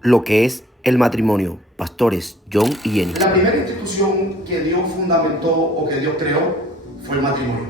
lo que es el matrimonio. Pastores John y Jenny. La primera institución que Dios fundamentó o que Dios creó fue el matrimonio.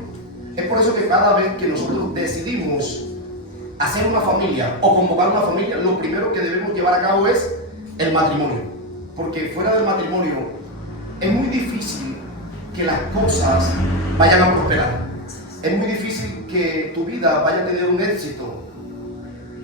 Es por eso que cada vez que nosotros decidimos hacer una familia o convocar una familia, lo primero que debemos llevar a cabo es el matrimonio. Porque fuera del matrimonio es muy difícil que las cosas vayan a prosperar. Es muy difícil que tu vida vaya a tener un éxito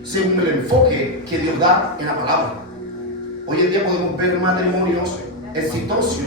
según el enfoque que Dios da en la palabra. Hoy en día podemos ver matrimonios exitosos,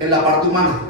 en la parte humana.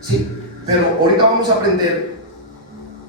Sí, pero ahorita vamos a aprender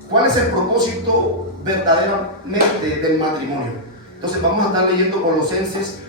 cuál es el propósito verdaderamente del matrimonio. Entonces vamos a estar leyendo Colosenses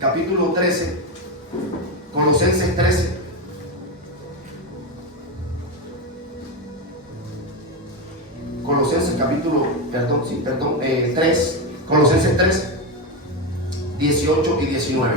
capítulo 13, Colosenses 13. Colosenses capítulo, 3, Colosenses 3, 18 y 19.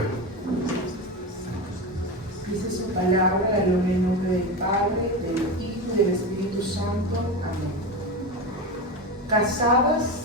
Dice su palabra, en el nombre del Padre, del Hijo y del Espíritu Santo. Amén. Casadas,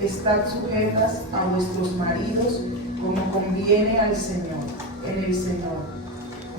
estad sujetas a vuestros maridos como conviene al Señor, en el Señor.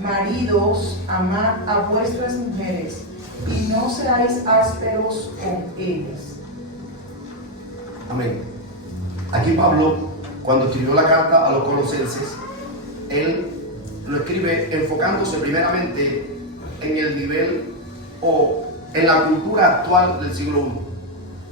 Maridos, amad a vuestras mujeres y no seáis ásperos con ellas. Amén. Aquí Pablo, cuando escribió la carta a los colosenses, él lo escribe enfocándose primeramente en el nivel o en la cultura actual del siglo I.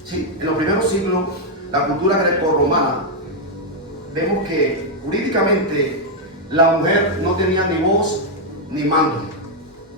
Sí, en los primeros siglos, la cultura grecorromana, vemos que jurídicamente la mujer no tenía ni voz ni mando.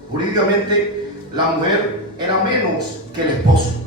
Jurídicamente la mujer era menos que el esposo.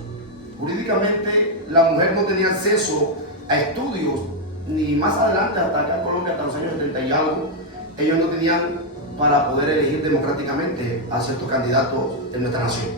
Jurídicamente la mujer no tenía acceso a estudios, ni más adelante hasta acá en Colombia, hasta los años 70 y algo, ellos no tenían para poder elegir democráticamente a ciertos candidatos en nuestra nación.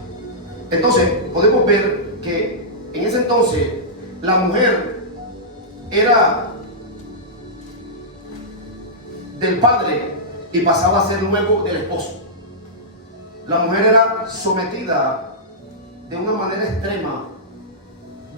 Entonces podemos ver que en ese entonces la mujer era del padre y pasaba a ser luego del esposo. La mujer era sometida de una manera extrema,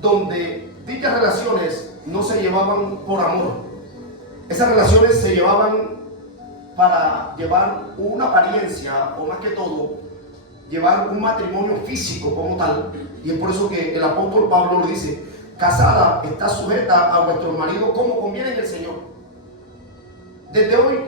donde dichas relaciones no se llevaban por amor. Esas relaciones se llevaban para llevar una apariencia, o más que todo, llevar un matrimonio físico como tal. Y es por eso que el apóstol Pablo le dice: casada, está sujeta a vuestro marido como conviene en el Señor. Desde hoy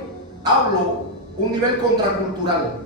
hablo un nivel contracultural.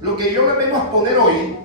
Lo que yo le vengo a exponer hoy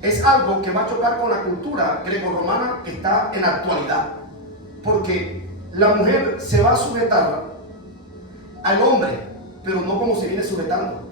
es algo que va a chocar con la cultura grecorromana que está en la actualidad. Porque la mujer se va a sujetar al hombre, pero no como se viene sujetando.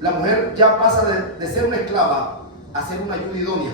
La mujer ya pasa de ser una esclava a ser una ayuda idónea.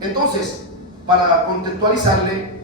Entonces, para contextualizarle,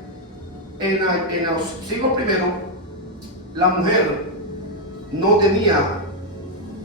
en los siglos primeros, la mujer no tenía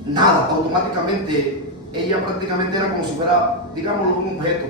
nada. Automáticamente ella prácticamente era como si fuera, digámoslo, un objeto,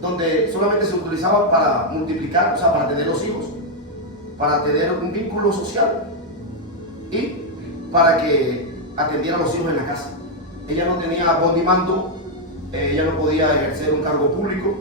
donde solamente se utilizaba para multiplicar, o sea, para tener los hijos, para tener un vínculo social y para que atendiera a los hijos en la casa. Ella no tenía voz ni mando, ella no podía ejercer un cargo público,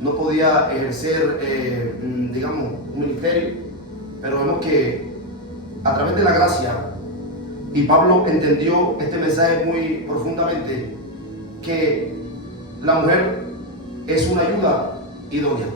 no podía ejercer, digamos, un ministerio, pero vemos que a través de la gracia, y Pablo entendió este mensaje muy profundamente, que la mujer es una ayuda idónea.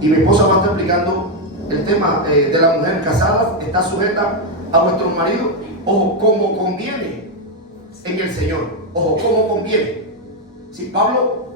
Y mi esposa va a estar explicando el tema de la mujer casada, está sujeta a vuestros maridos, ojo, como conviene en el Señor, ojo, como conviene. Si Pablo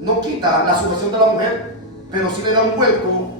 no quita la sujeción de la mujer, pero sí le da un vuelco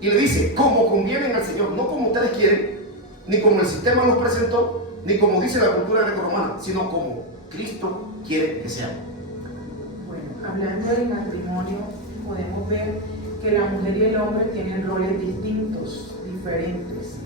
y le dice, como conviene en el Señor, no como ustedes quieren, ni como el sistema nos presentó, ni como dice la cultura grecorromana, sino como Cristo quiere que sea. Bueno, hablando del matrimonio, podemos ver que la mujer y el hombre tienen roles distintos, diferentes.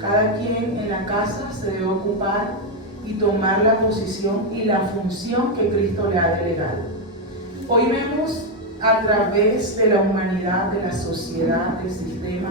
Cada quien en la casa se debe ocupar y tomar la posición y la función que Cristo le ha delegado. Hoy vemos a través de la humanidad, de la sociedad, del sistema,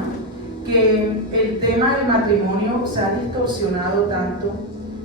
que el tema del matrimonio se ha distorsionado tanto.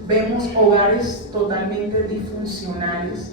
Vemos hogares totalmente disfuncionales.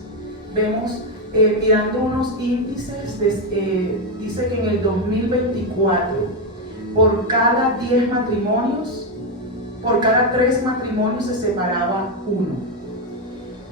Vemos, mirando unos índices, dice que en el 2024 por cada 10 matrimonios, por cada 3 matrimonios se separaba uno.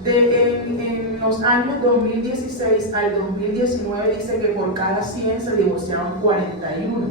En los años 2016 al 2019 dice que por cada 100 se divorciaban 41.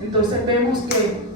Entonces vemos que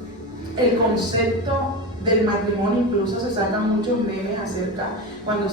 el concepto del matrimonio, incluso se sacan muchos memes acerca cuando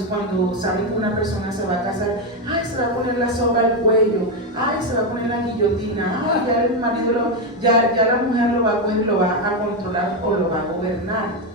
saben que una persona se va a casar. Ay, se va a poner la soga al cuello, ay, se va a poner la guillotina, ay, ya el marido ya la mujer lo va a coger, lo va a controlar o lo va a gobernar.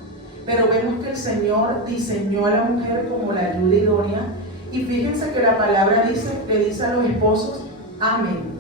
Pero vemos que el Señor diseñó a la mujer como la ayuda idónea, y fíjense que la palabra le dice a los esposos, amén,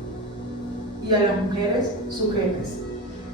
y a las mujeres, sujétense.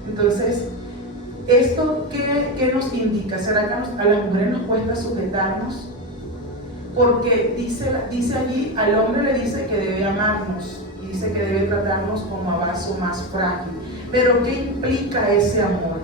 Entonces, ¿esto qué nos indica? ¿Será que a las mujeres nos cuesta sujetarnos? Porque dice allí, al hombre le dice que debe amarnos, y dice que debe tratarnos como a vaso más frágil. Pero ¿qué implica ese amor?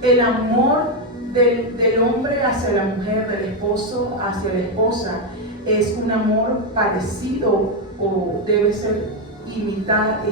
El amor del hombre hacia la mujer, del esposo hacia la esposa, es un amor parecido o debe ser imitando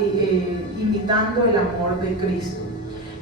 el amor de Cristo.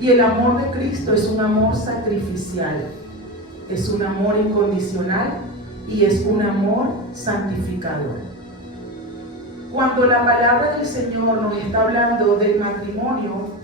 Y el amor de Cristo es un amor sacrificial, es un amor incondicional y es un amor santificador. Cuando la palabra del Señor nos está hablando del matrimonio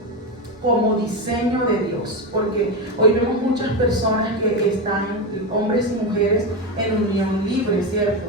como diseño de Dios, porque hoy vemos muchas personas que están, hombres y mujeres, en unión libre, ¿cierto?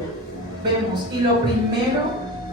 Vemos, y lo primero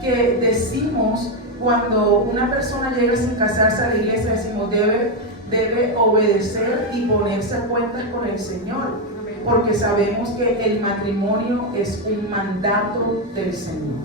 que decimos cuando una persona llega sin casarse a la iglesia, decimos debe obedecer y ponerse a cuentas con el Señor, porque sabemos que el matrimonio es un mandato del Señor.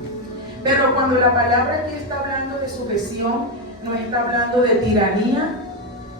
Pero cuando la palabra aquí está hablando de sujeción, no está hablando de tiranía,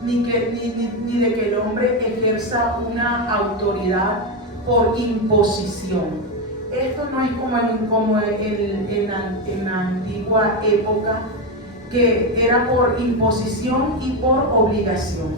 ni de que el hombre ejerza una autoridad por imposición. Esto no es como en la antigua época, que era por imposición y por obligación.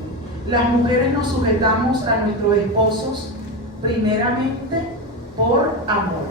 Las mujeres nos sujetamos a nuestros esposos primeramente por amor.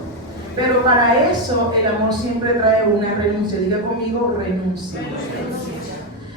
Pero para eso el amor siempre trae una renuncia. Diga conmigo, renuncia.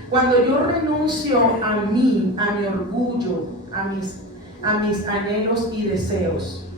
Cuando yo renuncio a mí, a mi orgullo, a mis anhelos y deseos,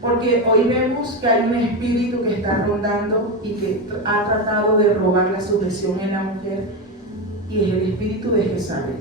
porque hoy vemos que hay un espíritu que está rondando y que ha tratado de robar la sujeción en la mujer, y es el espíritu de Jezabel.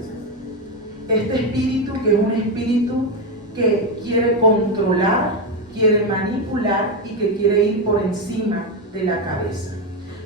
Este espíritu, que es un espíritu que quiere controlar, quiere manipular y que quiere ir por encima de la cabeza.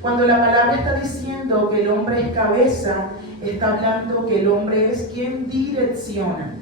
Cuando la palabra está diciendo que el hombre es cabeza, está hablando que el hombre es quien direcciona.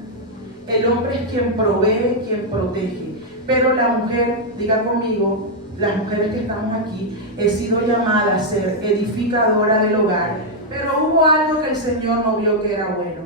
El hombre es quien provee, quien protege. Pero la mujer, diga conmigo, las mujeres que estamos aquí, he sido llamada a ser edificadora del hogar. Pero hubo algo que el Señor no vio que era bueno.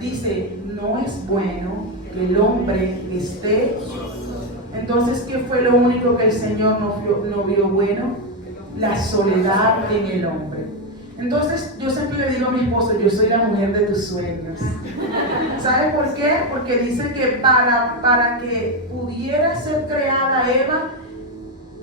Dice, no es bueno que el hombre esté. Entonces, ¿qué fue lo único que el Señor no vio bueno? La soledad en el hombre. Entonces, yo siempre le digo a mi esposo, yo soy la mujer de tus sueños. ¿Sabe por qué? Porque dice que para que pudiera ser creada Eva,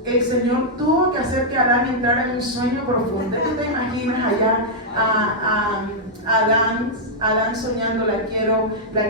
el Señor tuvo que hacer que Adán entrara en un sueño profundo. ¿Tú te imaginas allá a Adán soñando, la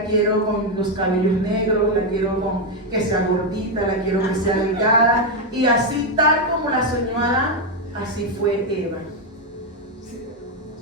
quiero con los cabellos negros, la quiero con que sea gordita, la quiero que sea delgada, y así tal como la soñó Adán, así fue Eva?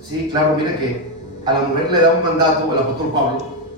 Sí, claro, mire que a la mujer le da un mandato el apóstol Pablo,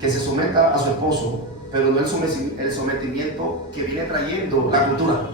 que se someta a su esposo, pero no el sometimiento que viene trayendo la cultura,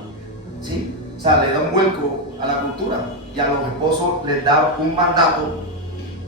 ¿sí? O sea, le da un vuelco a la cultura, y a los esposos les da un mandato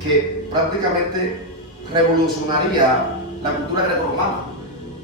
que prácticamente revolucionaría la cultura grecorromana,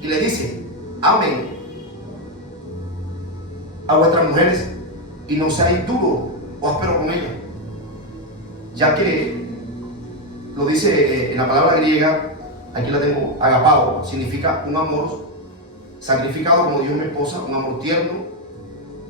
y le dice, amen a vuestras mujeres y no seáis duros o ásperos con ellas, ya que lo dice en la palabra griega. Aquí la tengo, agapao, significa un amor sacrificado, como dijo mi esposa, un amor tierno,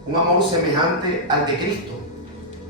un amor semejante al de Cristo,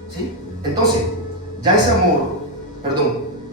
¿sí? Entonces, ya ese amor,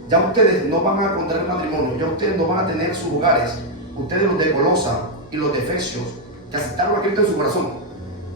ya ustedes no van a contraer matrimonio, ya ustedes no van a tener sus hogares, ustedes los de Colosa y los de Efesios, que aceptaron a Cristo en su corazón,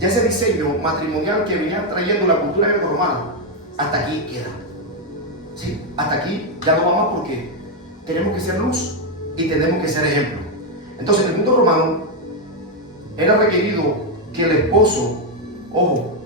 ya ese diseño matrimonial que venía trayendo la cultura grecorromana, hasta aquí queda. ¿Sí? Hasta aquí ya no vamos porque tenemos que ser luz y tenemos que ser ejemplo. Entonces, en el mundo romano era requerido que el esposo, ojo,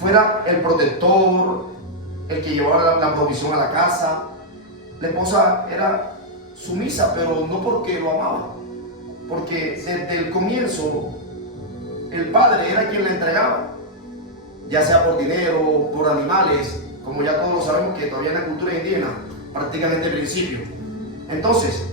fuera el protector, el que llevara la provisión a la casa. La esposa era sumisa, pero no porque lo amaba, porque desde el comienzo el padre era quien le entregaba, ya sea por dinero, por animales, como ya todos lo sabemos que todavía en la cultura indígena prácticamente principio. Entonces,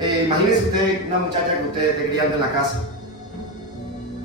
imagínense usted una muchacha que usted esté criando en la casa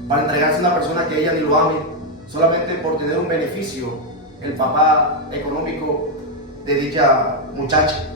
para entregarse a una persona que ella ni lo ame, solamente por tener un beneficio, el papá económico de dicha muchacha.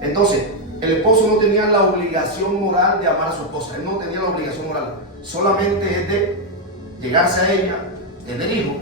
Entonces, el esposo no tenía la obligación moral de amar a su esposa, él no tenía la obligación moral, solamente es de llegarse a ella, tener hijos,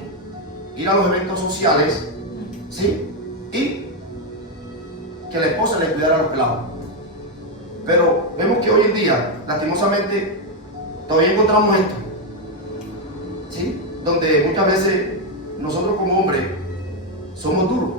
ir a los eventos sociales, ¿sí? Y que la esposa le cuidara a los clavos. Pero vemos que hoy en día, lastimosamente, todavía encontramos esto, ¿sí? Donde muchas veces nosotros como hombres somos duros,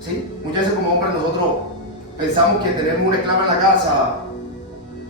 ¿sí? Muchas veces como hombres nosotros pensamos que tenemos una esclava en la casa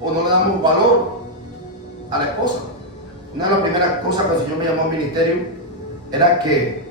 o no le damos valor a la esposa. Una de las primeras cosas que el Señor me llamó al ministerio era que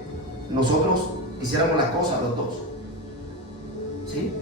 nosotros hiciéramos las cosas los dos, ¿sí?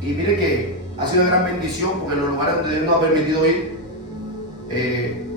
Y mire que ha sido una gran bendición porque en los lugares donde Dios nos ha permitido ir,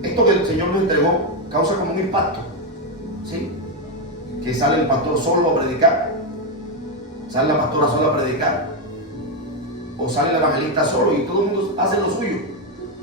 esto que el Señor nos entregó causa como un impacto, ¿sí? Que sale el pastor solo a predicar, sale la pastora sola a predicar, o sale el evangelista solo y todo el mundo hace lo suyo.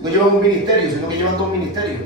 No llevan un ministerio, sino que llevan dos ministerios,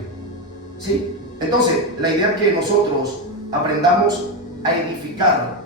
¿sí? Entonces, la idea es que nosotros aprendamos a edificar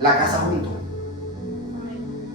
la casa juntos,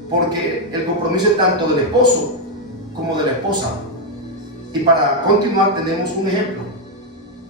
porque el compromiso es tanto del esposo como de la esposa. Y para continuar tenemos un ejemplo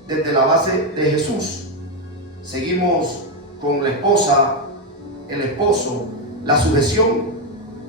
desde la base de Jesús. Seguimos con la esposa, el esposo, la sujeción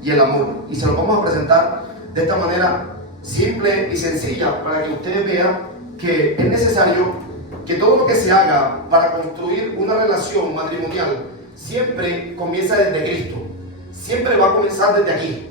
y el amor, y se lo vamos a presentar de esta manera simple y sencilla para que ustedes vean que es necesario que todo lo que se haga para construir una relación matrimonial siempre comienza desde Cristo, siempre va a comenzar desde aquí.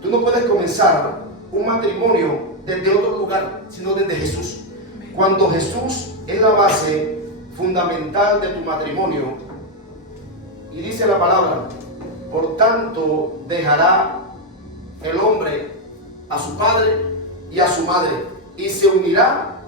Tú no puedes comenzar un matrimonio desde otro lugar, sino desde Jesús. Cuando Jesús es la base fundamental de tu matrimonio, y dice la palabra, por tanto dejará el hombre a su padre y a su madre, y se unirá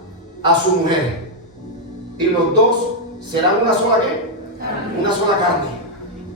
a su mujer, y los dos serán una sola ¿qué? Una sola carne.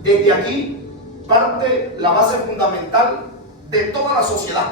Desde aquí parte la base fundamental de toda la sociedad,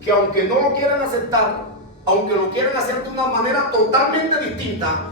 que aunque no lo quieran aceptar, aunque lo quieran hacer de una manera totalmente distinta,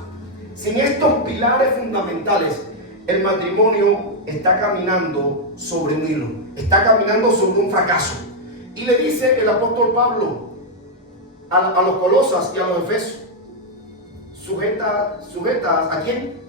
sin estos pilares fundamentales, el matrimonio está caminando sobre un hilo, está caminando sobre un fracaso. Y le dice el apóstol Pablo a los Colosas y a los Efesios, sujetas ¿a quién?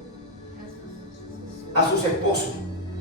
A sus esposos.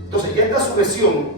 Entonces ya esta sujeción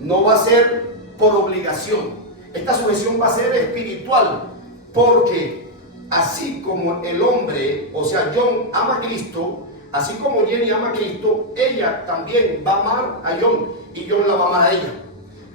no va a ser por obligación, esta sujeción va a ser espiritual, porque así como el hombre, o sea, John ama a Cristo, así como Jenny ama a Cristo, ella también va a amar a John y John la va a amar a ella.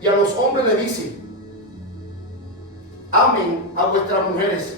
Y a los hombres le dice, amen a vuestras mujeres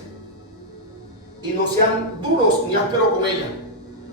y no sean duros ni ásperos con ellas.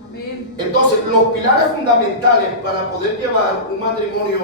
Amén. Entonces, los pilares fundamentales para poder llevar un matrimonio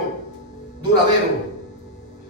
duradero,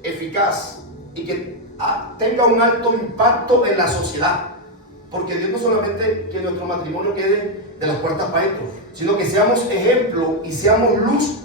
eficaz y que tenga un alto impacto en la sociedad. Porque Dios no solamente que nuestro matrimonio quede de las puertas para adentro, sino que seamos ejemplo y seamos luz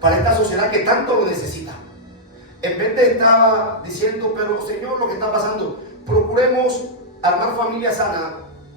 para esta sociedad que tanto lo necesita. En vez de estar diciendo, pero Señor, lo que está pasando, procuremos armar familia sana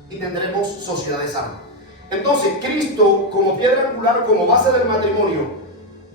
y tendremos sociedades sanas. Entonces, Cristo como piedra angular, como base del matrimonio,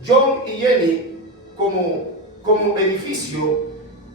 John y Jenny como edificio,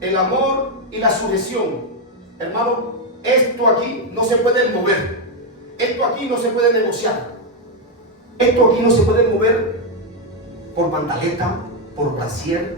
el amor y la sujeción. Hermano, esto aquí no se puede mover, esto aquí no se puede negociar, esto aquí no se puede mover por pantaleta, por brasier,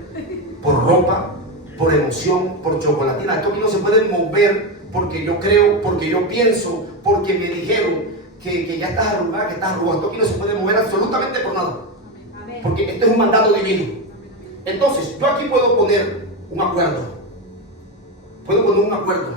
por ropa, por emoción, por chocolatina. Esto aquí no se puede mover porque yo creo, porque yo pienso, porque me dijeron que ya estás arrugada, que estás arrugada. Esto aquí no se puede mover absolutamente por nada. Porque esto es un mandato divino. Entonces, yo aquí puedo poner un acuerdo. Puedo poner un acuerdo.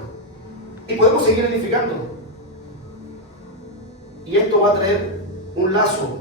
Y podemos seguir edificando. Y esto va a traer un lazo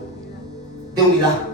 de unidad.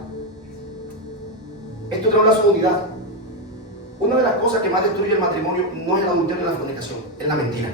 Esto trae un lazo de unidad. Una de las cosas que más destruye el matrimonio no es el adulterio y la fornicación, es la mentira.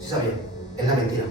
¿Sí sabían? Es la mentira.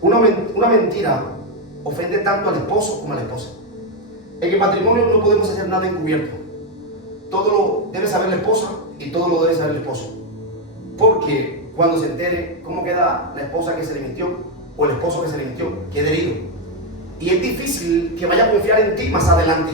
Una mentira ofende tanto al esposo como a la esposa. En el matrimonio no podemos hacer nada encubierto. Todo lo debe saber la esposa y todo lo debe saber el esposo. Porque cuando se entere cómo queda la esposa que se le mintió o el esposo que se le mintió, queda herido. Y es difícil que vaya a confiar en ti más adelante.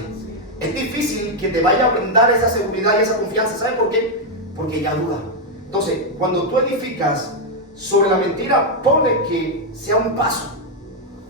Es difícil que te vaya a brindar esa seguridad y esa confianza. ¿Sabes por qué? Porque ya duda. Entonces, cuando tú edificas sobre la mentira, ponle que sea un paso.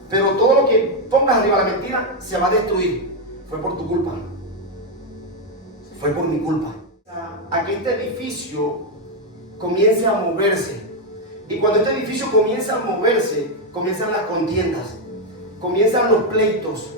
Pero todo lo que pongas arriba de la mentira se va a destruir. Fue por tu culpa. Fue por mi culpa. A que este edificio comience a moverse. Y cuando este edificio comienza a moverse, comienzan las contiendas, comienzan los pleitos.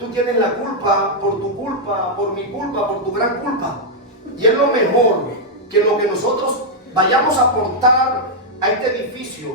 Tú tienes la culpa, por tu culpa, por mi culpa, por tu gran culpa. Y es lo mejor que lo que nosotros vayamos a aportar a este edificio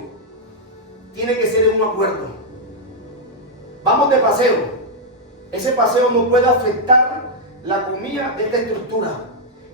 tiene que ser en un acuerdo. Vamos de paseo. Ese paseo no puede afectar la comida de esta estructura.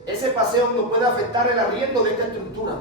Ese paseo no puede afectar el arriendo de esta estructura.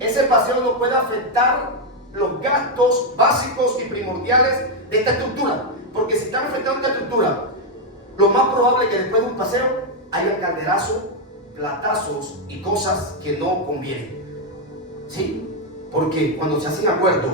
Ese paseo no puede afectar los gastos básicos y primordiales de esta estructura. Porque si están afectando esta estructura, lo más probable es que después de un paseo haya calderazos, platazos y cosas que no convienen. ¿Sí? Porque cuando se hacen acuerdos,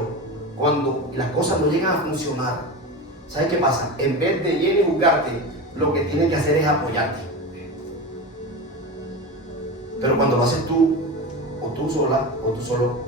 cuando las cosas no llegan a funcionar, ¿sabes qué pasa? En vez de llegar y juzgarte, lo que tienen que hacer es apoyarte. Pero cuando lo haces tú, o tú sola, o tú solo,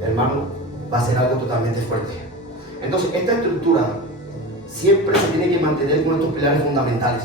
hermano, va a ser algo totalmente fuerte. Entonces, esta estructura siempre se tiene que mantener con estos pilares fundamentales.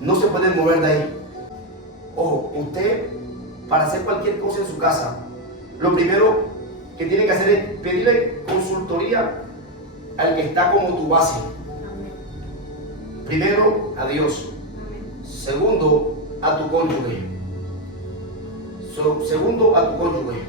No se pueden mover de ahí. Ojo, usted, para hacer cualquier cosa en su casa, lo primero que tiene que hacer es pedirle consultoría al que está como tu base. Primero, a Dios. Segundo, a tu cónyuge. Segundo, a tu cónyuge.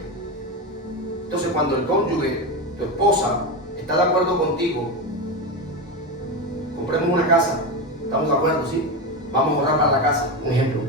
Entonces, cuando el cónyuge, tu esposa, está de acuerdo contigo, compremos una casa, estamos de acuerdo, ¿sí? Vamos a ahorrar para la casa, un ejemplo.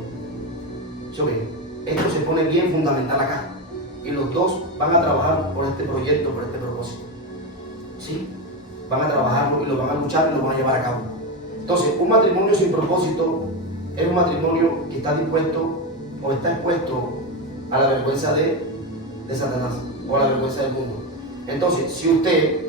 Esto se pone bien fundamental acá. Y los dos van a trabajar por este proyecto, por este propósito. ¿Sí? Van a trabajarlo y lo van a luchar y lo van a llevar a cabo. Entonces, un matrimonio sin propósito es un matrimonio que está dispuesto o está expuesto a la vergüenza de Satanás o a la vergüenza del mundo. Entonces, si usted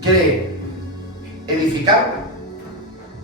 quiere edificar,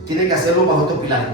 tiene que hacerlo bajo estos pilares.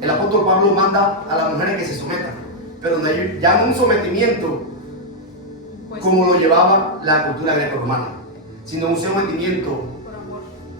El apóstol Pablo manda a las mujeres que se sometan, pero ya no un sometimiento como lo llevaba la cultura greco-romana, sino un sometimiento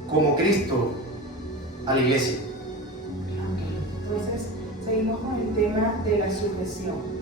como Cristo a la iglesia. Entonces, seguimos con el tema de la sujeción.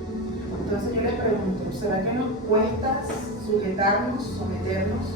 Entonces yo les pregunto, ¿será que nos cuesta sujetarnos, someternos?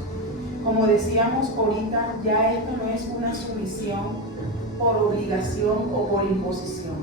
Como decíamos ahorita, ya esto no es una sumisión por obligación o por imposición,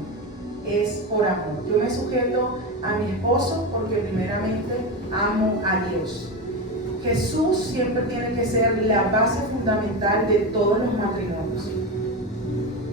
es por amor. Yo me sujeto a mi esposo porque primeramente amo a Dios. Jesús siempre tiene que ser la base fundamental de todos los matrimonios.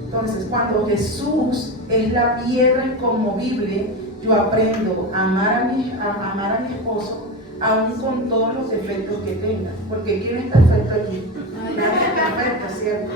Entonces, cuando Jesús es la piedra inconmovible, yo aprendo a amar a mi esposo, aún con todos los defectos que tenga. Porque ¿quién es perfecto aquí? Nadie es perfecto, ¿cierto?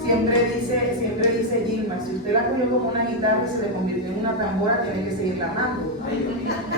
Siempre dice Gilma, si usted la cogió como una guitarra y se le convirtió en una tambora, tiene que seguirla amando.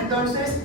Entonces,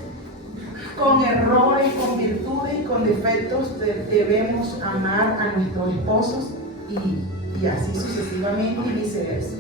con errores, con virtudes y con defectos debemos amar a nuestros esposos y así sucesivamente y viceversa.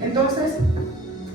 Entonces,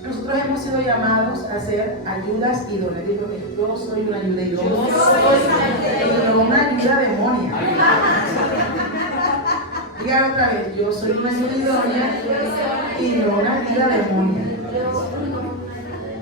nosotros hemos sido llamados a ser ayudas idóneas. Digo que yo soy una ayuda idónea. Yo soy una ayuda demonia. Diga otra vez, yo soy una ayuda idónea y no una ayuda demonia.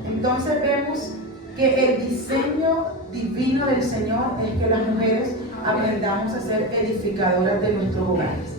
Entonces vemos que el diseño divino del Señor es que las mujeres aprendamos a ser edificadoras de nuestros hogares.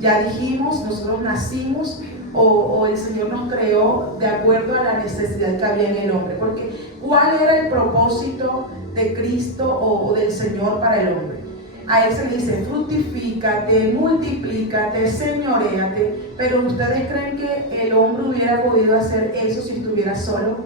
Ya dijimos, nosotros nacimos o el Señor nos creó de acuerdo a la necesidad que había en el hombre. Porque ¿cuál era el propósito de Cristo o del Señor para el hombre? A él se le dice, fructifícate, multiplícate, señoréate. Pero ¿ustedes creen que el hombre hubiera podido hacer eso si estuviera solo?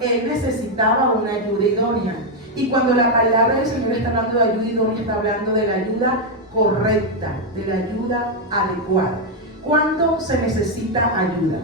Él necesitaba una ayuda idónea. Y cuando la palabra del Señor está hablando de ayuda idónea, está hablando de la ayuda correcta, de la ayuda adecuada. ¿Cuándo se necesita ayuda?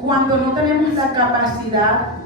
Cuando no tenemos la capacidad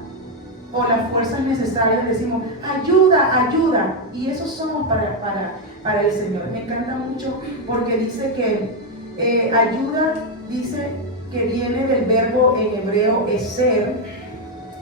o las fuerzas necesarias, decimos, ayuda, ayuda. Y eso somos para el Señor. Me encanta mucho porque dice que ayuda, dice que viene del verbo en hebreo eser,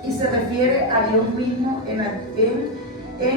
y se refiere a Dios mismo en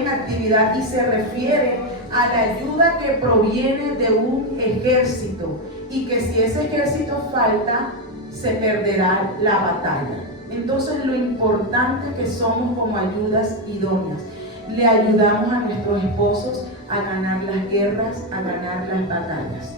actividad, y se refiere a la ayuda que proviene de un ejército, y que si ese ejército falta, se perderá la batalla. Entonces, lo importante que somos como ayudas idóneas, le ayudamos a nuestros esposos a ganar las guerras, a ganar las batallas.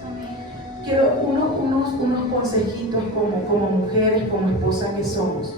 Quiero unos consejitos como mujeres, como esposas que somos.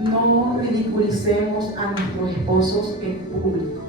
No ridiculicemos a nuestros esposos en público,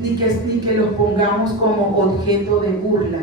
ni que los pongamos como objeto de burla.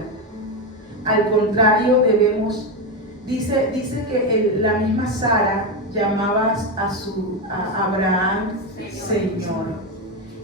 Al contrario, debemos, dice que la misma Sara llamaba a Abraham Señor.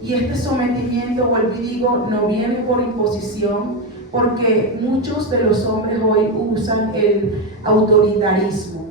Y este sometimiento, vuelvo y digo, no viene por imposición, porque muchos de los hombres hoy usan el autoritarismo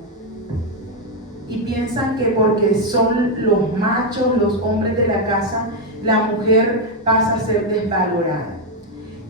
y piensan que porque son los machos, los hombres de la casa, la mujer pasa a ser desvalorada.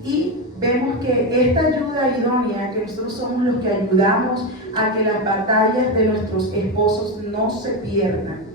Y vemos que esta ayuda idónea, que nosotros somos los que ayudamos a que las batallas de nuestros esposos no se pierdan.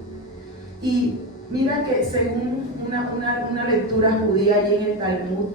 Y mira que según una lectura judía allí en el Talmud,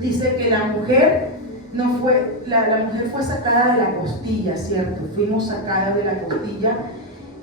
dice que la mujer la mujer fue sacada de la costilla, ¿cierto? Fuimos sacadas de la costilla,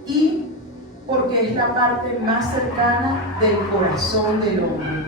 y porque es la parte más cercana del corazón del hombre.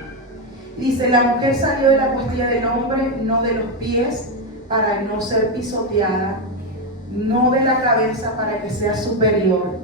Dice, la mujer salió de la costilla del hombre, no de los pies, para no ser pisoteada, no de la cabeza para que sea superior,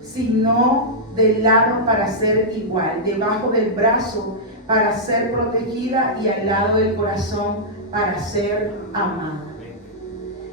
sino del lado para ser igual, debajo del brazo para ser protegida y al lado del corazón para ser amada.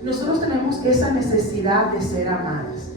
Nosotros tenemos esa necesidad de ser amadas.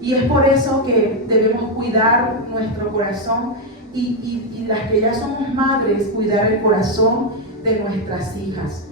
Y es por eso que debemos cuidar nuestro corazón y las que ya somos madres, cuidar el corazón de nuestras hijas.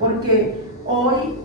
Porque hoy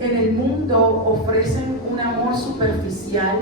en el mundo ofrecen un amor superficial,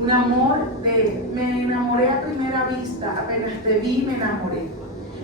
un amor de me enamoré a primera vista, apenas te vi me enamoré.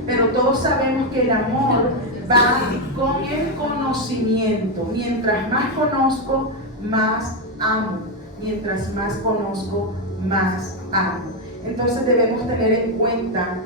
Pero todos sabemos que el amor va con el conocimiento. Mientras más conozco, más amo. Mientras más conozco, más amo. Entonces debemos tener en cuenta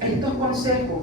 estos consejos.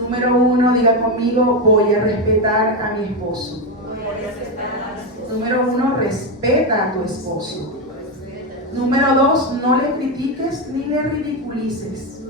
Número 1, diga conmigo, voy a respetar a mi esposo. Número 1, respeta a tu esposo. Número 2, no le critiques ni le ridiculices.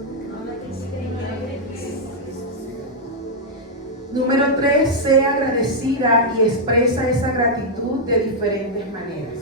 Número 3, sea agradecida y expresa esa gratitud de diferentes maneras.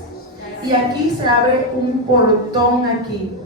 Y aquí se abre un portón aquí,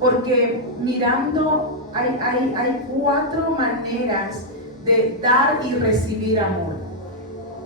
porque mirando hay 4 maneras de dar y recibir amor.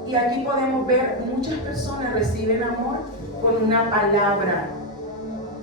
Y aquí podemos ver muchas personas reciben amor con una palabra,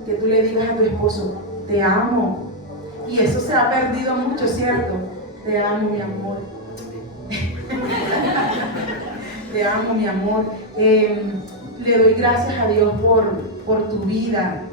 que tú le digas a tu esposo, te amo. Y eso se ha perdido mucho, ¿cierto? Te amo, mi amor. Te amo, mi amor. Le doy gracias a Dios por tu vida.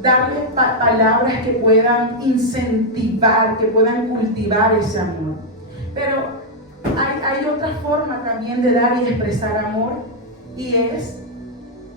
Darle palabras que puedan incentivar, que puedan cultivar ese amor. Pero hay otra forma también de dar y expresar amor, y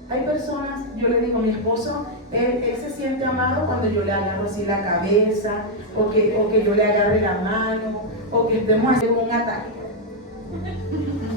hay personas, yo le digo, mi esposo, él se siente amado cuando yo le agarro así la cabeza, o que yo le agarre la mano, o que estemos haciendo un ataque.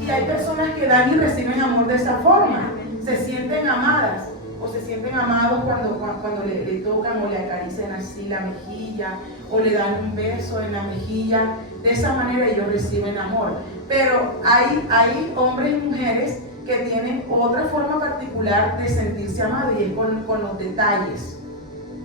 Y hay personas que dan y reciben amor de esa forma, se sienten amadas, o se sienten amados cuando le tocan o le acarician así la mejilla, o le dan un beso en la mejilla. De esa manera ellos reciben amor. Pero hay hombres y mujeres que tienen otra forma particular de sentirse amados y es con los detalles.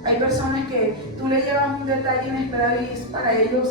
Hay personas que tú le llevas un detalle inesperado y para ellos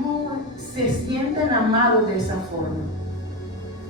no, se sienten amados de esa forma.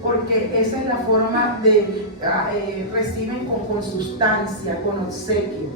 Porque esa es la forma de, reciben con sustancia, con obsequio.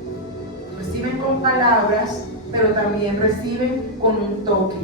Reciben con palabras, pero también reciben con un toque.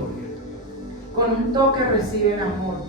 Con un toque reciben amor.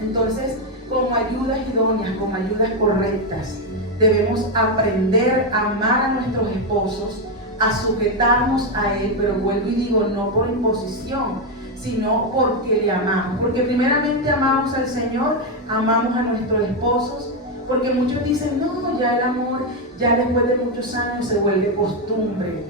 Entonces, como ayudas idóneas, como ayudas correctas, debemos aprender a amar a nuestros esposos, a sujetarnos a él, pero vuelvo y digo, no por imposición, sino porque le amamos. Porque primeramente amamos al Señor, amamos a nuestros esposos, porque muchos dicen, no, ya el amor, ya después de muchos años se vuelve costumbre.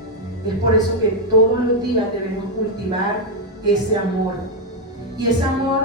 Es por eso que todos los días debemos cultivar ese amor. Y ese amor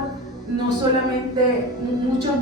no solamente, muchos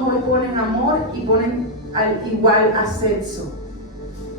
hoy ponen amor y ponen igual a sexo.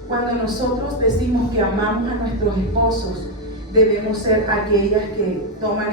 Cuando nosotros decimos que amamos a nuestros esposos, debemos ser aquellas que toman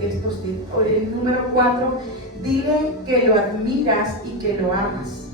estos tips. El número 4, dile que lo admiras y que lo amas.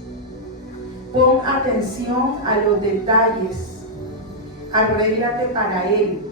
Pon atención a los detalles. Arréglate para él.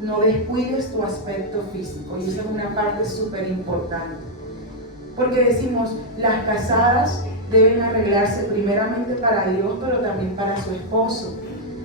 No descuides tu aspecto físico. Y esa es una parte súper importante. Porque decimos, las casadas deben arreglarse primeramente para Dios, pero también para su esposo.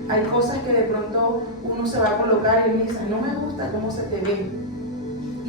Hay cosas que de pronto uno se va a colocar y dice, no me gusta cómo se te ve.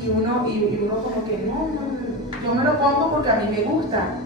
Y uno como que, no, yo me lo pongo porque a mí me gusta.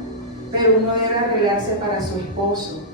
Pero uno debe arreglarse para su esposo.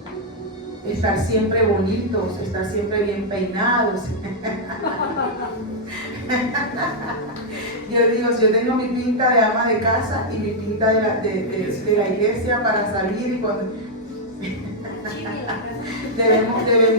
Estar siempre bonitos, estar siempre bien peinados. Yo digo, yo tengo mi pinta de ama de casa y mi pinta de la iglesia para salir y cuando...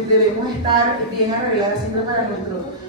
debemos estar bien arregladas siempre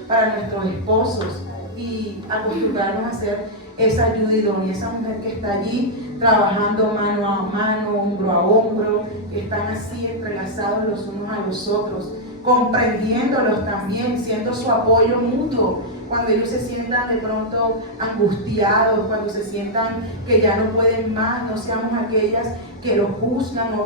para nuestros esposos y acostumbrarnos a hacer esa ayuda idónea, esa mujer que está allí trabajando mano a mano, hombro a hombro, que están así entrelazados los unos a los otros, comprendiéndolos también, siendo su apoyo mutuo. Cuando ellos se sientan de pronto angustiados, cuando se sientan que ya no pueden más, no seamos aquellas que los juzgan o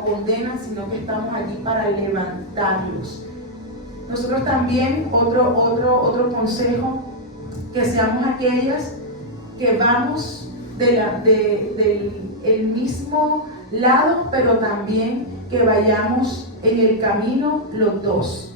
condenan, sino que estamos allí para levantarlos. Nosotros también, otro consejo, que seamos aquellas que vamos del mismo lado, pero también que vayamos en el camino los dos.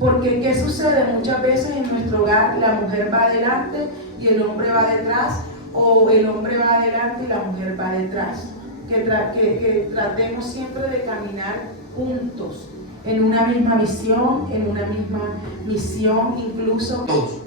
Porque ¿qué sucede? Muchas veces en nuestro hogar la mujer va adelante y el hombre va detrás, o el hombre va adelante y la mujer va detrás. Que tratemos siempre de caminar juntos, en una misma visión, en una misma misión, incluso. Todos.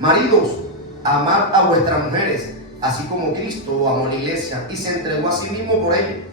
Maridos, amad a vuestras mujeres, así como Cristo amó a la iglesia y se entregó a sí mismo por ella,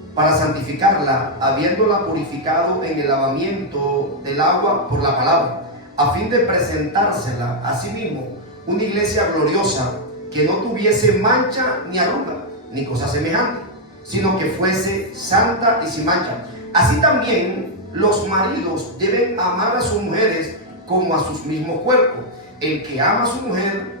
para santificarla, habiéndola purificado en el lavamiento del agua por la palabra, a fin de presentársela a sí mismo una iglesia gloriosa, que no tuviese mancha ni arruga, ni cosa semejante, sino que fuese santa y sin mancha. Así también los maridos deben amar a sus mujeres como a sus mismos cuerpos. El que ama a su mujer,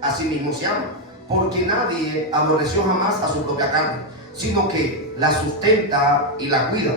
a sí mismo se ama, porque nadie aborreció jamás a su propia carne, sino que la sustenta y la cuida,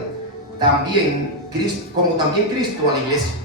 como también Cristo a la iglesia,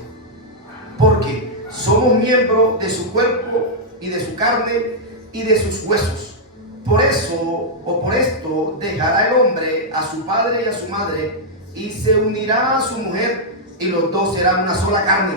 porque somos miembros de su cuerpo y de su carne y de sus huesos. Por esto dejará el hombre a su padre y a su madre, y se unirá a su mujer, y los dos serán una sola carne.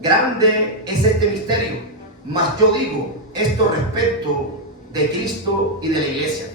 Grande es este misterio, mas yo digo esto respecto de Cristo y de la iglesia.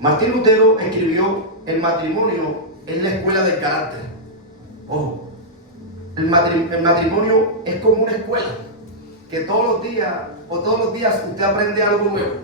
Martín Lutero escribió: el matrimonio es la escuela del carácter. Ojo, el matrimonio es como una escuela, que todos los días usted aprende algo nuevo,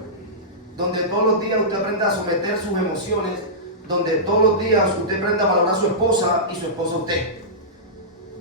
donde todos los días usted aprende a someter sus emociones, donde todos los días usted aprende a valorar a su esposa y su esposa a usted.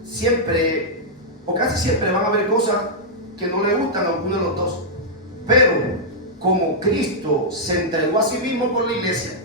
Siempre, o casi siempre, van a haber cosas que no le gustan a alguno de los dos, pero como Cristo se entregó a sí mismo por la iglesia,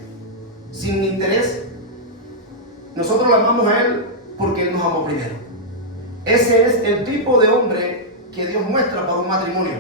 sin interés, nosotros lo amamos a Él porque Él nos amó primero. Ese es el tipo de hombre que Dios muestra para un matrimonio,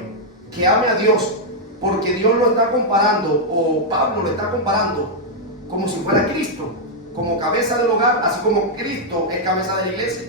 que ame a Dios, porque Dios lo está comparando, o Pablo lo está comparando, como si fuera Cristo, como cabeza del hogar, así como Cristo es cabeza de la iglesia.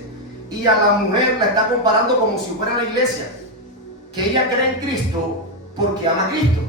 Y a la mujer la está comparando como si fuera la iglesia, que ella cree en Cristo porque ama a Cristo.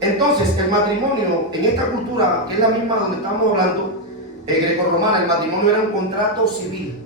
Entonces, el matrimonio en esta cultura, que es la misma donde estamos hablando, grecorromana, el matrimonio era un contrato civil.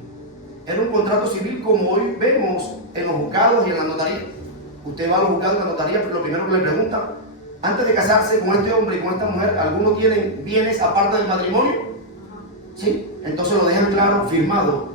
Era un contrato civil como hoy vemos en los juzgados y en la notaría. Usted va a los juzgados y a la notaría, pero lo primero que le preguntan, antes de casarse con este hombre y con esta mujer, ¿alguno tiene bienes aparte del matrimonio? ¿Sí? Entonces lo dejan claro, firmado,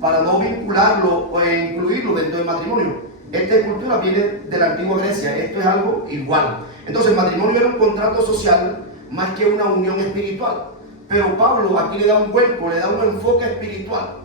para no vincularlo o incluirlo dentro del matrimonio. Esta cultura viene de la antigua Grecia, esto es algo igual. Entonces el matrimonio era un contrato social más que una unión espiritual. Pero Pablo aquí le da un vuelco, le da un enfoque espiritual.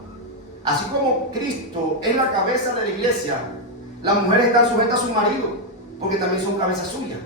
Así como Cristo es la cabeza de la iglesia, las mujeres están sujetas a su marido, porque también son cabezas suyas.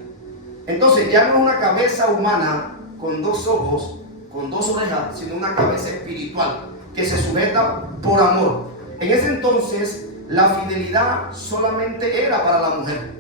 Entonces ya no es una cabeza humana con dos ojos, con dos orejas, sino una cabeza espiritual que se sujeta por amor. En ese entonces la fidelidad solamente era para la mujer.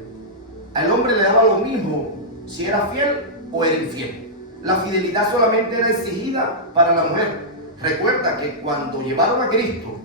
Al hombre le daba lo mismo si era fiel o era infiel. La fidelidad solamente era exigida para la mujer. Recuerda que cuando llevaron a Cristo,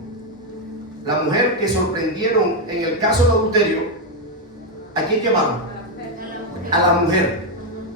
la mujer que sorprendieron en el caso del adulterio, ¿a quién llevaron? A la mujer.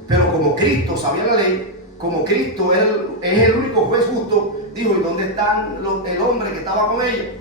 Pero como Cristo sabía la ley, como Cristo es el único juez justo, dijo, ¿y dónde está el hombre que estaba con ella?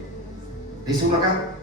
Dice uno acá.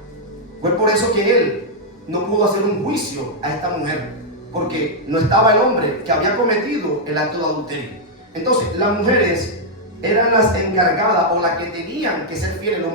Fue por eso que él no pudo hacer un juicio a esta mujer, porque no estaba el hombre que había cometido el acto de adulterio. Entonces, las mujeres eran las encargadas o las que tenían que ser fieles.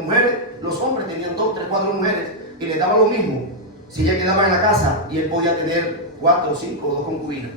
Los hombres tenían 2, 3, 4 mujeres y les daba lo mismo si ella quedaba en la casa y él podía tener 4 o 5 o 2 concubinas,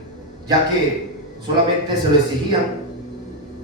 ya que solamente se lo exigían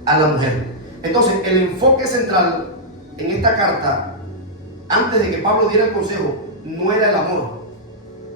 a la mujer. Entonces, el enfoque central en esta carta, antes de que Pablo diera el consejo, no era el amor,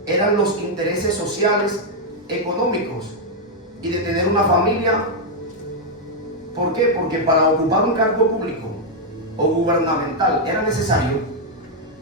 eran los intereses sociales, económicos y de tener una familia. ¿Por qué? Porque para ocupar un cargo público o gubernamental era necesario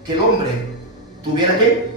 que el hombre tuviera ¿qué?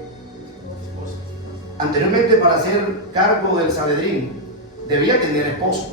Anteriormente, para hacer cargo del Sanedrín, debía tener esposo,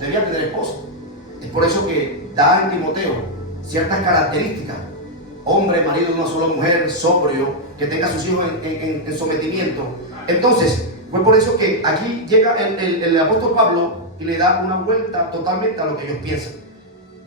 Es por eso que da en Timoteo ciertas características: hombre, marido de una sola mujer, sobrio, que tenga a sus hijos en sometimiento. Entonces, fue por eso que aquí llega el apóstol Pablo y le da una vuelta totalmente a lo que ellos piensan.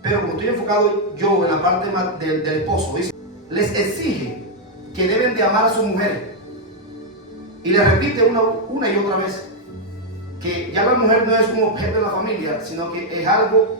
Pero como estoy enfocado yo en la parte del esposo, dice, les exige que deben de amar a su mujer. Y le repite una y otra vez que ya la mujer no es un objeto de la familia, sino que es algo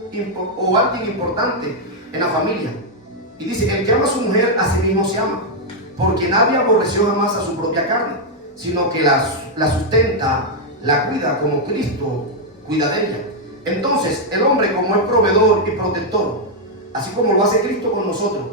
o alguien importante en la familia. Y dice, el que ama a su mujer a sí mismo se ama, porque nadie aborreció jamás a su propia carne, sino que la sustenta, la cuida como Cristo cuida de ella. Entonces, el hombre, como es proveedor y protector, así como lo hace Cristo con nosotros,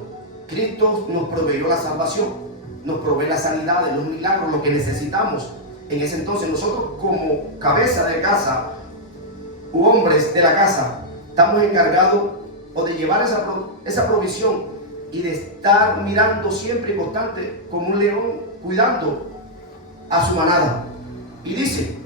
Cristo nos proveyó la salvación, nos provee la sanidad, los milagros, lo que necesitamos. En ese entonces, nosotros como cabeza de casa, u hombres de la casa, estamos encargados o de llevar esa provisión y de estar mirando siempre y constante como un león, cuidando a su manada. Y dice,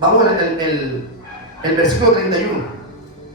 vamos al versículo 31,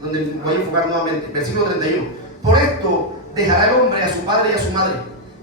donde voy a enfocar nuevamente, versículo 31. Por esto dejará el hombre a su padre y a su madre,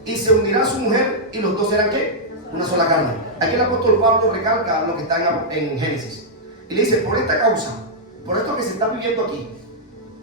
y se unirá a su mujer, y los dos serán ¿qué? Una sola carne. Aquí el apóstol Pablo recalca lo que está en Génesis, y le dice, por esta causa, por esto que se está viviendo aquí,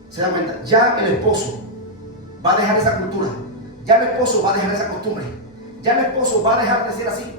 se da cuenta, ya el esposo va a dejar esa cultura, ya el esposo va a dejar esa costumbre, ya el esposo va a dejar de ser así.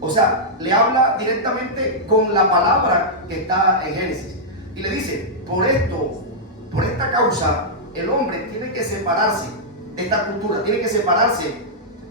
O sea, le habla directamente con la palabra que está en Génesis. Y le dice, por esta causa, el hombre tiene que separarse de esta cultura, tiene que separarse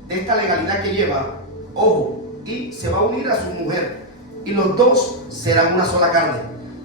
de esta legalidad que lleva, ojo, y se va a unir a su mujer. Y los dos serán una sola carne.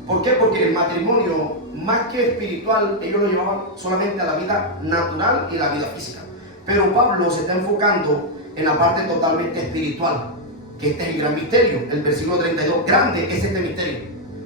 ¿Por qué? Porque el matrimonio, más que espiritual, ellos lo llevaban solamente a la vida natural y la vida física. Pero Pablo se está enfocando en la parte totalmente espiritual, que este es el gran misterio. El versículo 32, grande es este misterio,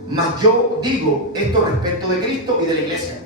mas yo digo esto respecto de Cristo y de la iglesia.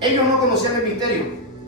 Ellos no conocían el misterio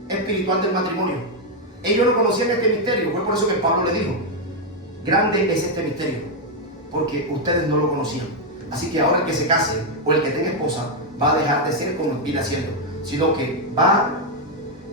espiritual del matrimonio, ellos no conocían este misterio. Fue por eso que Pablo le dijo, grande es este misterio, porque ustedes no lo conocían. Así que ahora el que se case o el que tenga esposa va a dejar de ser como viene haciendo, sino que va a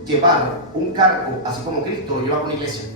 llevar un cargo, así como Cristo lo lleva con la iglesia.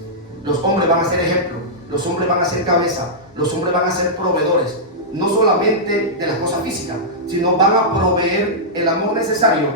Los hombres van a ser ejemplo, los hombres van a ser cabeza, los hombres van a ser proveedores, no solamente de las cosas físicas, sino van a proveer el amor necesario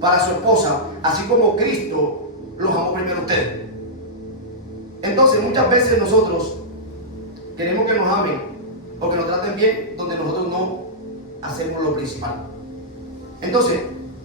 para su esposa, así como Cristo los amó primero a ustedes. Entonces muchas veces nosotros queremos que nos amen o que nos traten bien donde nosotros no hacemos lo principal. Entonces,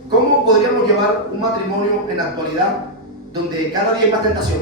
¿cómo podríamos llevar un matrimonio en la actualidad donde cada día hay más tentación?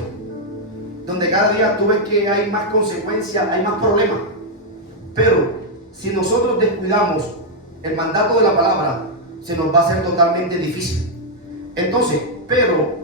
Donde cada día tú ves que hay más consecuencias, hay más problemas. Pero si nosotros descuidamos el mandato de la palabra, se nos va a hacer totalmente difícil. Entonces, pero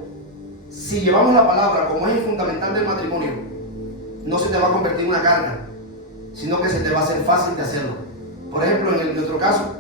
si llevamos la palabra como eje fundamental del matrimonio, no se te va a convertir en una carga, sino que se te va a hacer fácil de hacerlo. Por ejemplo, en nuestro caso,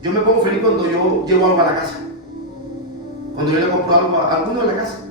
yo me pongo feliz cuando yo llevo algo a la casa. Cuando yo le compro algo a alguno de la casa,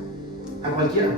a cualquiera.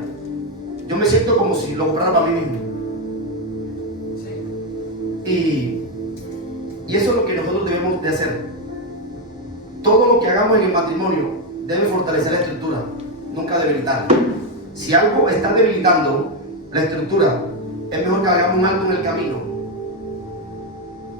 Yo me siento como si lo comprara para mí mismo. Y eso es lo que nosotros debemos de hacer. Todo lo que hagamos en el matrimonio debe fortalecer la estructura, nunca debilitarla. Si algo está debilitando la estructura, es mejor que hagamos un alto en el camino,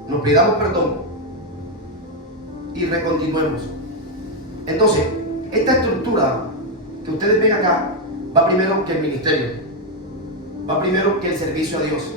nos pidamos perdón y recontinuemos. Entonces, esta estructura que ustedes ven acá va primero que el ministerio, va primero que el servicio a Dios.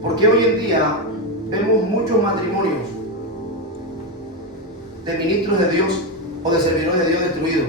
Porque hoy en día vemos muchos matrimonios de ministros de Dios o de servidores de Dios destruidos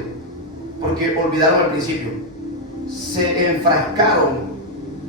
porque olvidaron al principio, se enfrascaron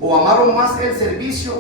o amaron más el servicio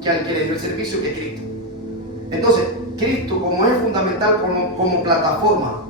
que al que le dio el servicio, que Cristo. Entonces, Cristo como es fundamental, como plataforma,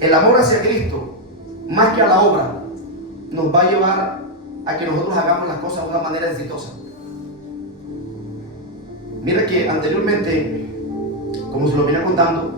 el amor hacia Cristo más que a la obra nos va a llevar a que nosotros hagamos las cosas de una manera exitosa. Mira que anteriormente, como se lo venía contando,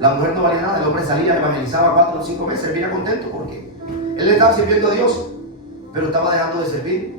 la mujer no valía nada, el hombre salía, evangelizaba 4 o 5 meses, él venía contento porque él estaba sirviendo a Dios, pero estaba dejando de servir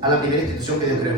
a la primera institución que Dios creó.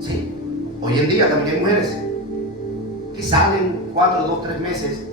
Sí, hoy en día también hay mujeres que salen 4, 2, 3 meses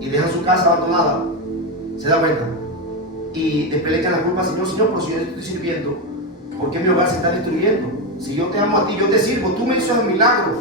y dejan su casa abandonada, se da cuenta, y después le echan la culpa al Señor. Señor, pero si yo te estoy sirviendo, ¿por qué mi hogar se está destruyendo? Si yo te amo a ti, yo te sirvo, tú me hizo el milagro,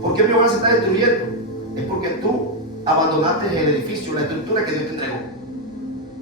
¿por qué mi hogar se está destruyendo? Es porque tú abandonaste el edificio, la estructura que Dios te entregó.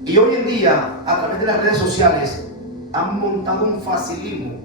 Y hoy en día, a través de las redes sociales, han montado un facilismo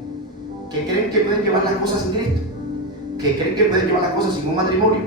que creen que pueden llevar las cosas sin Cristo, que creen que pueden llevar las cosas sin un matrimonio,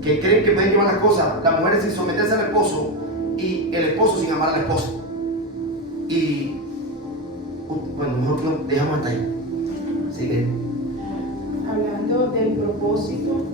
que creen que pueden llevar las cosas, las mujeres sin someterse al esposo y el esposo sin amar a la esposa. Y bueno, mejor lo dejamos hasta ahí. Sigue. Hablando del propósito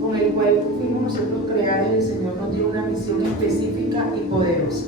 con el cual fuimos nosotros creados, el Señor nos dio una misión específica y poderosa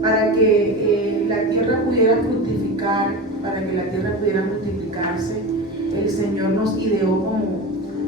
para que la tierra pudiera fructificar, para que la tierra pudiera multiplicarse. El Señor nos ideó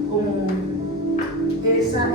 como esas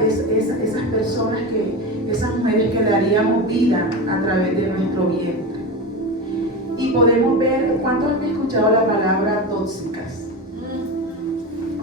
personas, esas mujeres que daríamos vida a través de nuestro vientre. Y podemos ver, ¿cuántos han escuchado la palabra tóxicas?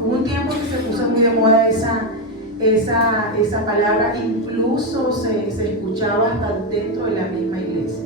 Hubo un tiempo que se puso muy de moda esa palabra, incluso se escuchaba hasta dentro de la misma iglesia.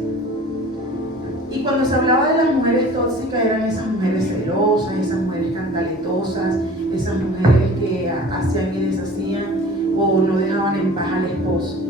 Y cuando se hablaba de las mujeres tóxicas, eran esas mujeres celosas, esas mujeres cantaletosas, esas mujeres que hacían y deshacían o no dejaban en paz al esposo.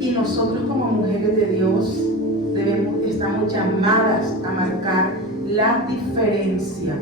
Y nosotros como mujeres de Dios estamos llamadas a marcar la diferencia,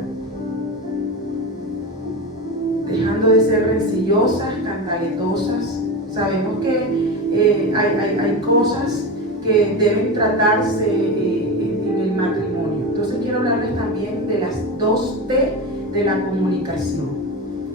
dejando de ser rencillosas, cantaletosas. Sabemos que hay cosas que deben tratarse en el matrimonio. Entonces quiero hablarles también de las 2 T de la comunicación.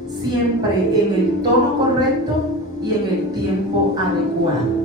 Siempre en el tono correcto y en el tiempo adecuado.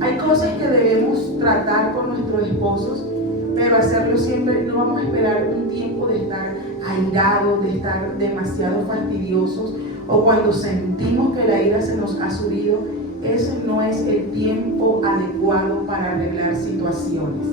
Hay cosas que debemos tratar con nuestros esposos, pero hacerlo siempre. No vamos a esperar un tiempo de estar airados, de estar demasiado fastidiosos, o cuando sentimos que la ira se nos ha subido. Ese no es el tiempo adecuado para arreglar situaciones.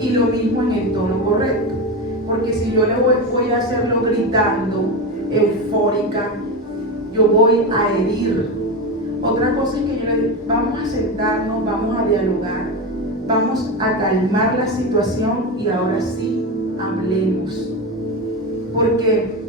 Y lo mismo en el tono correcto, porque si yo voy a hacerlo gritando, eufórica, yo voy a herir. Otra cosa es que yo le digo, vamos a sentarnos, vamos a dialogar, vamos a calmar la situación y ahora sí hablemos. Porque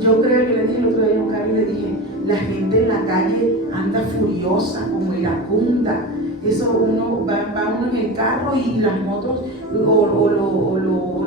yo creo que le dije el otro día a Carlos, le dije, la gente en la calle anda furiosa, como iracunda. Eso uno va uno en el carro y las motos o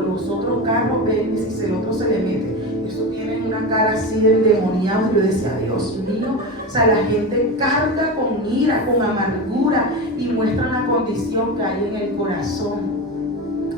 los otros carros ven y si el otro se le mete. Eso tiene una cara así de endemoniado. Yo decía, Dios mío, o sea, la gente carga con ira, con amargura y muestra la condición que hay en el corazón.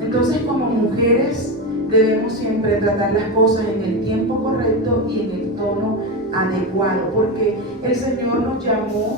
Entonces, como mujeres, debemos siempre tratar las cosas en el tiempo correcto y en el tono adecuado, porque el Señor nos llamó,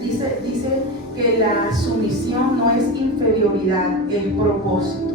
dice que la sumisión no es inferioridad, es propósito.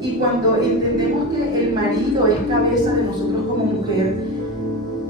Y cuando entendemos que el marido es cabeza de nosotros como mujer,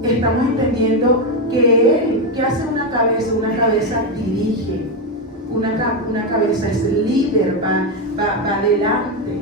estamos entendiendo que él, que hace una cabeza dirige, una cabeza es líder, va adelante.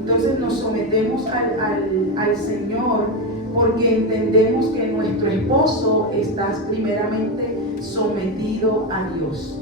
Entonces nos sometemos al Señor porque entendemos que nuestro esposo está primeramente sometido a Dios.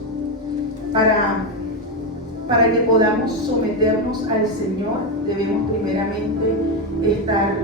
Para que podamos someternos al Señor, debemos primeramente estar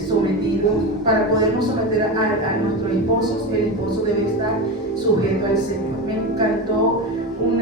sometidos. Para podernos someter a nuestros esposos, el esposo debe estar sujeto al Señor. Me encantó un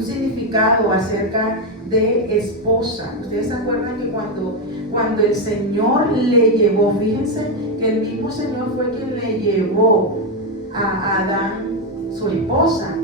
significado acerca de esposa. Ustedes se acuerdan que cuando el Señor le llevó, fíjense que el mismo Señor fue quien le llevó a Adán su esposa,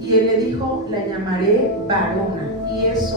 y él le dijo, la llamaré varona, y ese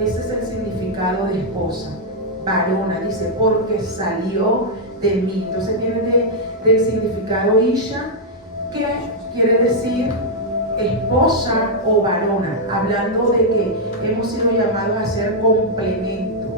es el significado de esposa, varona, dice, porque salió de mí. Entonces viene del significado Isha, que quiere decir esposa o varona, hablando de que hemos sido llamados a ser complemento.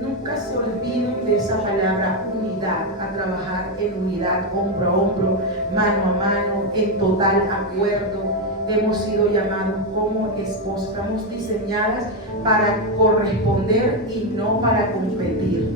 Nunca se olviden de esa palabra unidad, a trabajar en unidad, hombro a hombro, mano a mano, en total acuerdo. Hemos sido llamados como esposas, estamos diseñadas para corresponder y no para competir.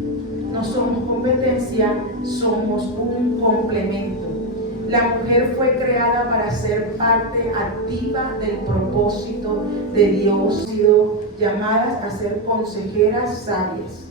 No somos competencia, somos un complemento. La mujer fue creada para ser parte activa del propósito de Dios, sido llamadas a ser consejeras sabias.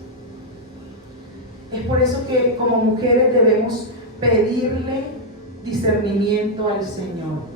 Es por eso que como mujeres debemos pedirle discernimiento al Señor.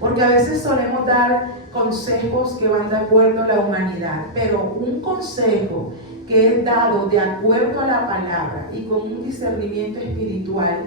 Porque a veces solemos dar consejos que van de acuerdo a la humanidad, pero un consejo que es dado de acuerdo a la palabra y con un discernimiento espiritual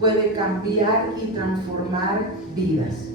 puede cambiar y transformar vidas.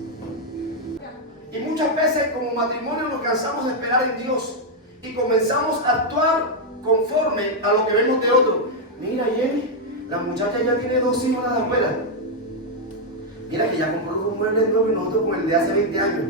Y muchas veces como matrimonio nos cansamos de esperar en Dios y comenzamos a actuar conforme a lo que vemos de otro. Mira, Jenny, la muchacha ya tiene 2 hijos en la escuela. Mira que ya compró un mueble nuevo y nosotros con el de hace 20 años.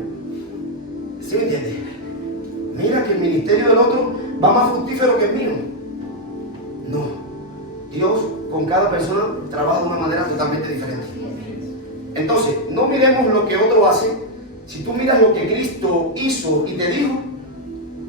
¿Sí me entiendes? Mira que el ministerio del otro va más fructífero que el mío. No. Dios con cada persona trabaja de una manera totalmente diferente. Entonces, no miremos lo que otro hace. Si tú miras lo que Cristo hizo y te dijo,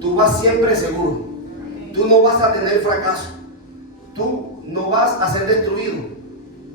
tú vas siempre seguro. Tú no vas a tener fracaso. Tú no vas a ser destruido.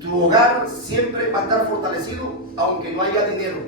Tu hogar siempre va a estar fortalecido aunque no haya dinero.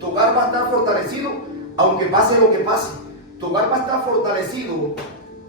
Tu hogar va a estar fortalecido aunque pase lo que pase. Tu hogar va a estar fortalecido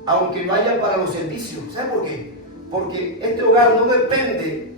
aunque no haya para los servicios. ¿Sabes por qué? Porque este hogar no depende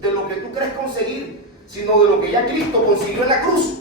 de lo que tú crees conseguir, sino de lo que ya Cristo consiguió en la cruz.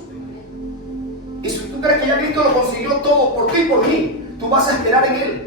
Y si tú crees que ya Cristo lo consiguió todo por ti y por mí, tú vas a esperar en Él.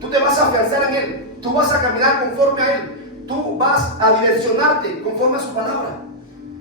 Tú te vas a afianzar en Él. Tú vas a caminar conforme a Él. Tú vas a direccionarte conforme a su palabra.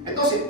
Entonces,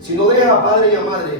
si no dejas a padre y a madre,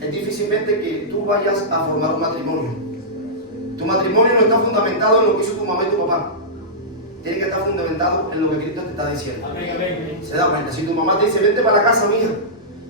es difícilmente que tú vayas a formar un matrimonio. Tu matrimonio no está fundamentado en lo que hizo tu mamá y tu papá. Tiene que estar fundamentado en lo que Cristo te está diciendo. Amén, amén. Se da cuenta. Si tu mamá te dice, vente para la casa, mía,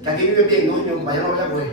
que aquí vive bien, no, señor, vaya no vaya a poder.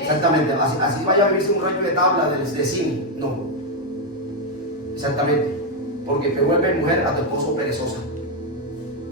Exactamente. Así vaya a vivirse un rollo de tabla de cine. No. Exactamente. Porque te vuelve mujer a tu esposo perezosa.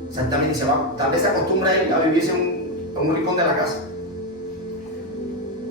Exactamente. Se va, tal vez se acostumbra él a vivirse en un rincón de la casa.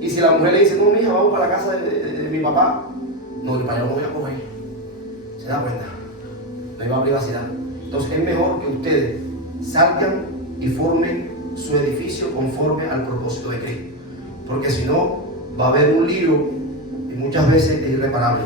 Y si la mujer le dice, no, mija, vamos para la casa de mi papá, no, para allá no voy a coger. ¿Se da cuenta? No hay más privacidad. Entonces es mejor que ustedes salgan y formen su edificio conforme al propósito de Cristo. Porque si no, va a haber un lío y muchas veces es irreparable.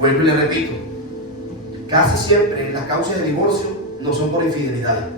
Vuelvo y le repito, casi siempre las causas de divorcio no son por infidelidad.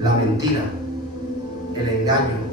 La mentira, el engaño,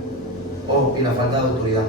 y la falta de autoridad.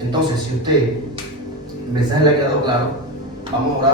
Entonces, si usted, el mensaje le ha quedado claro, vamos a orar.